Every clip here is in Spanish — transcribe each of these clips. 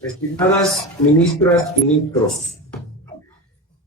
Estimadas ministras y ministros,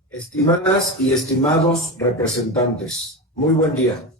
estimadas y estimados representantes, muy buen día.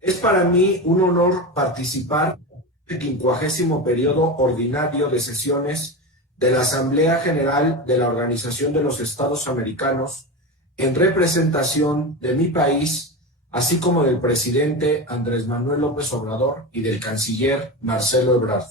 Es para mí un honor participar en el 50º periodo ordinario de sesiones de la Asamblea General de la Organización de los Estados Americanos en representación de mi país, así como del presidente Andrés Manuel López Obrador y del canciller Marcelo Ebrard.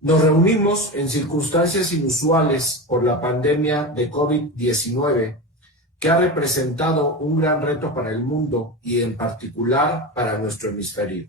Nos reunimos en circunstancias inusuales por la pandemia de COVID-19, que ha representado un gran reto para el mundo y en particular para nuestro hemisferio.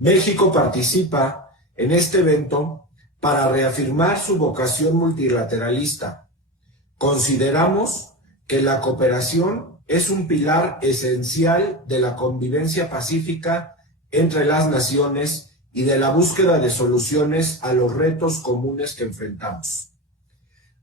México participa en este evento para reafirmar su vocación multilateralista. Consideramos que la cooperación es un pilar esencial de la convivencia pacífica entre las naciones y de la búsqueda de soluciones a los retos comunes que enfrentamos.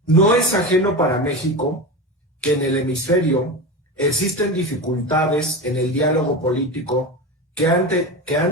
No es ajeno para México que en el hemisferio existen dificultades en el diálogo político que han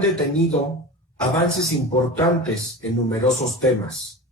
detenido avances importantes en numerosos temas.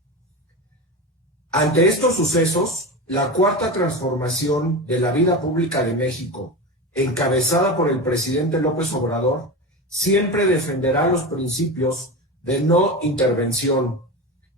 Ante estos sucesos, la cuarta transformación de la vida pública de México, encabezada por el presidente López Obrador, siempre defenderá los principios de no intervención,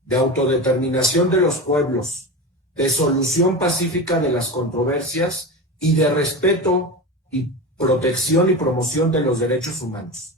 de autodeterminación de los pueblos, de solución pacífica de las controversias y de respeto y protección y promoción de los derechos humanos.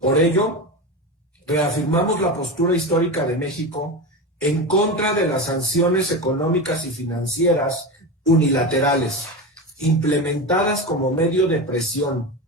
Por ello, reafirmamos la postura histórica de México en contra de las sanciones económicas y financieras unilaterales, implementadas como medio de presión.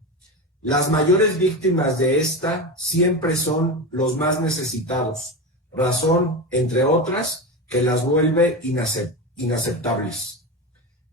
Las mayores víctimas de esta siempre son los más necesitados, razón, entre otras, que las vuelve inaceptables.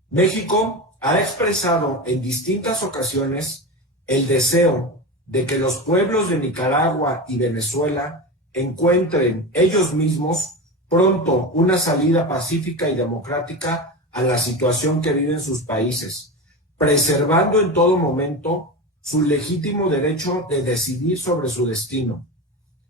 México ha expresado en distintas ocasiones el deseo de que los pueblos de Nicaragua y Venezuela encuentren ellos mismos pronto una salida pacífica y democrática a la situación que viven sus países, preservando en todo momento su legítimo derecho de decidir sobre su destino.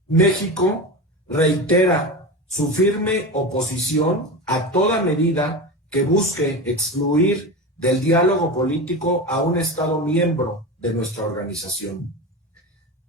México reitera su firme oposición a toda medida que busque excluir del diálogo político a un Estado miembro de nuestra organización.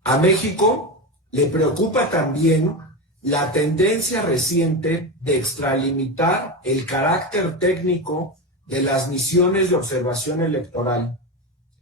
A México le preocupa también la tendencia reciente de extralimitar el carácter técnico de las misiones de observación electoral.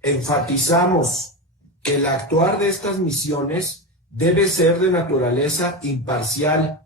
Enfatizamos que el actuar de estas misiones debe ser de naturaleza imparcial,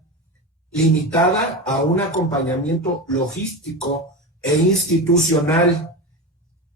limitada a un acompañamiento logístico e institucional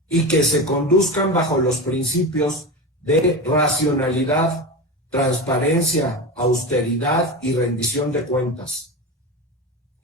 y que se conduzcan bajo los principios de racionalidad, transparencia, austeridad y rendición de cuentas.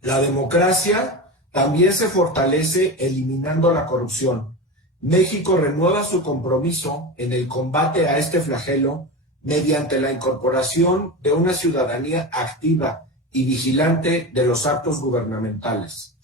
La democracia también se fortalece eliminando la corrupción. México renueva su compromiso en el combate a este flagelo mediante la incorporación de una ciudadanía activa y vigilante de los actos gubernamentales.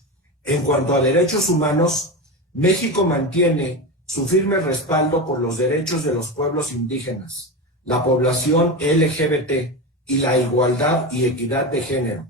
En cuanto a derechos humanos, México mantiene su firme respaldo por los derechos de los pueblos indígenas, la población LGBT y la igualdad y equidad de género.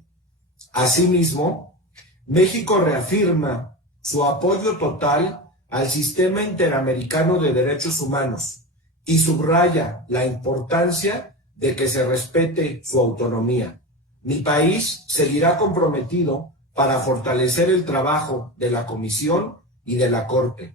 Asimismo, México reafirma su apoyo total al Sistema Interamericano de Derechos Humanos y subraya la importancia de que se respete su autonomía. Mi país seguirá comprometido para fortalecer el trabajo de la Comisión y de la Corte.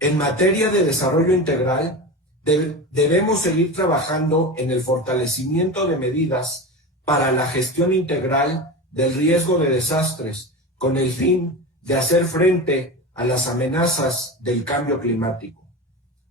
En materia de desarrollo integral, debemos seguir trabajando en el fortalecimiento de medidas para la gestión integral del riesgo de desastres, con el fin de hacer frente a las amenazas del cambio climático.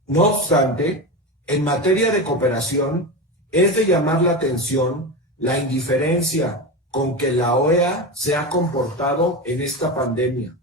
No obstante, en materia de cooperación, es de llamar la atención la indiferencia con que la OEA se ha comportado en esta pandemia.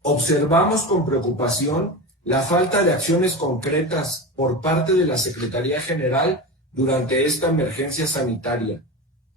Observamos con preocupación la falta de acciones concretas por parte de la Secretaría General durante esta emergencia sanitaria.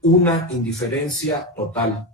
Una indiferencia total.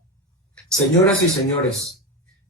Señoras y señores,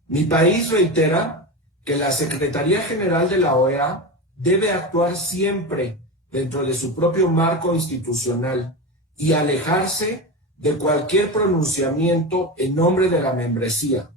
mi país reitera que la Secretaría General de la OEA debe actuar siempre dentro de su propio marco institucional y alejarse de cualquier pronunciamiento en nombre de la membresía.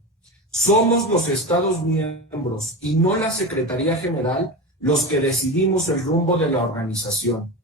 Somos los Estados miembros y no la Secretaría General los que decidimos el rumbo de la organización.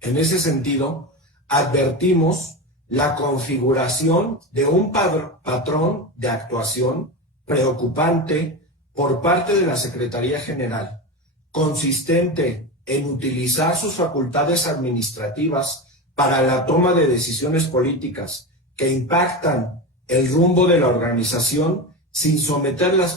En ese sentido, advertimos la configuración de un patrón de actuación preocupante por parte de la Secretaría General, consistente en utilizar sus facultades administrativas para la toma de decisiones políticas que impactan el rumbo de la organización sin someterlas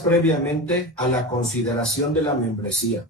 previamente a la consideración de la membresía.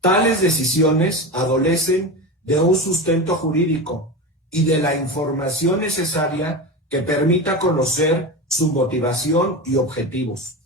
Tales decisiones adolecen de un sustento jurídico y de la información necesaria que permita conocer su motivación y objetivos.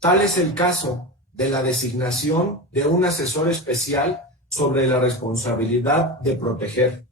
Tal es el caso de la designación de un asesor especial sobre la responsabilidad de proteger.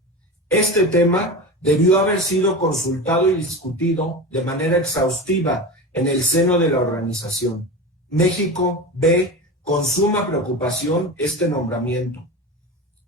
Este tema debió haber sido consultado y discutido de manera exhaustiva en el seno de la organización. México ve con suma preocupación este nombramiento.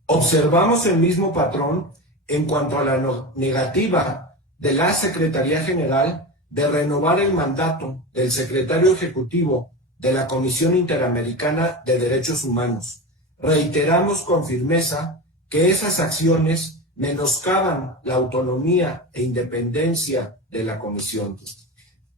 Observamos el mismo patrón en cuanto a la negativa de la Secretaría General de renovar el mandato del secretario ejecutivo de la Comisión Interamericana de Derechos Humanos. Reiteramos con firmeza que esas acciones menoscaban la autonomía e independencia de la Comisión.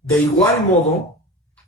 De igual modo,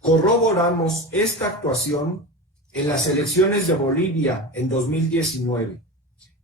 corroboramos esta actuación en las elecciones de Bolivia en 2019,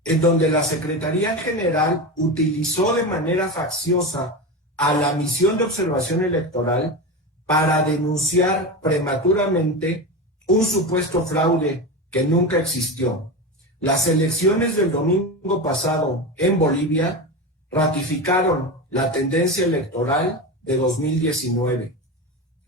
en donde la Secretaría General utilizó de manera facciosa a la misión de observación electoral para denunciar prematuramente un supuesto fraude que nunca existió. Las elecciones del domingo pasado en Bolivia ratificaron la tendencia electoral de 2019.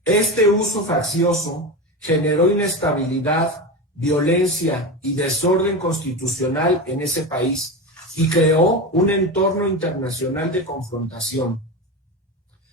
Este uso faccioso generó inestabilidad, violencia y desorden constitucional en ese país y creó un entorno internacional de confrontación.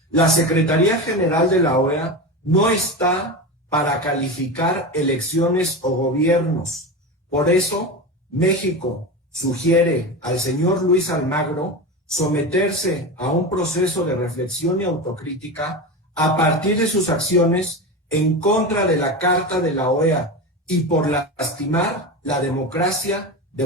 La Secretaría General de la OEA no está para calificar elecciones o gobiernos. Por eso, México sugiere al señor Luis Almagro someterse a un proceso de reflexión y autocrítica a partir de sus acciones en contra de la Carta de la OEA y por lastimar la democracia de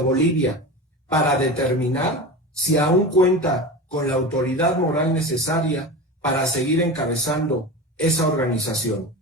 Bolivia, para determinar si aún cuenta con la autoridad moral necesaria para seguir encabezando esa organización.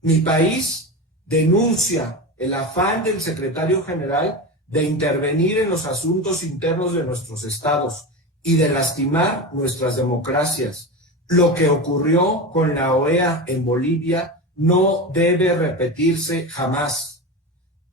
Mi país denuncia el afán del secretario general de intervenir en los asuntos internos de nuestros estados y de lastimar nuestras democracias. Lo que ocurrió con la OEA en Bolivia no debe repetirse jamás.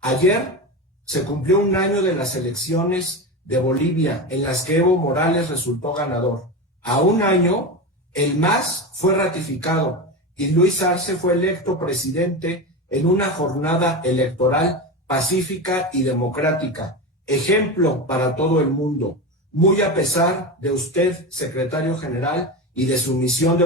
Ayer se cumplió un año de las elecciones de Bolivia en las que Evo Morales resultó ganador. A un año, el MAS fue ratificado y Luis Arce fue electo presidente en una jornada electoral pacífica y democrática, ejemplo para todo el mundo, muy a pesar de usted, secretario general, y de su misión de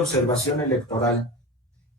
observación electoral.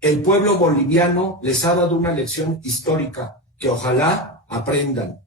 El pueblo boliviano les ha dado una lección histórica que ojalá aprendan.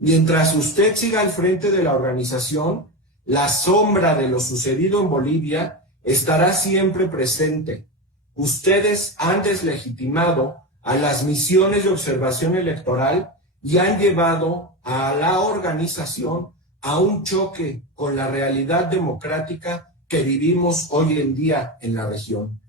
Mientras usted siga al frente de la organización, la sombra de lo sucedido en Bolivia estará siempre presente. Ustedes han deslegitimado a las misiones de observación electoral y han llevado a la organización a un choque con la realidad democrática que vivimos hoy en día en la región.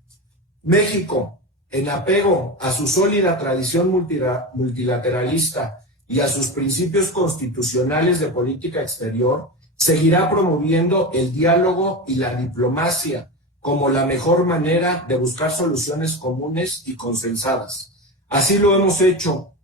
México, en apego a su sólida tradición multilateralista y a sus principios constitucionales de política exterior, seguirá promoviendo el diálogo y la diplomacia como la mejor manera de buscar soluciones comunes y consensadas. Así lo hemos hecho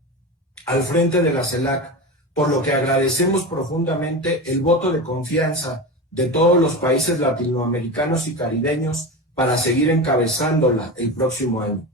al frente de la CELAC, por lo que agradecemos profundamente el voto de confianza de todos los países latinoamericanos y caribeños para seguir encabezándola el próximo año.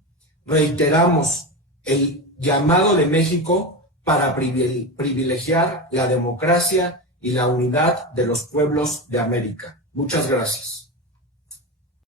Reiteramos el llamado de México para privilegiar la democracia y la unidad de los pueblos de América. Muchas gracias.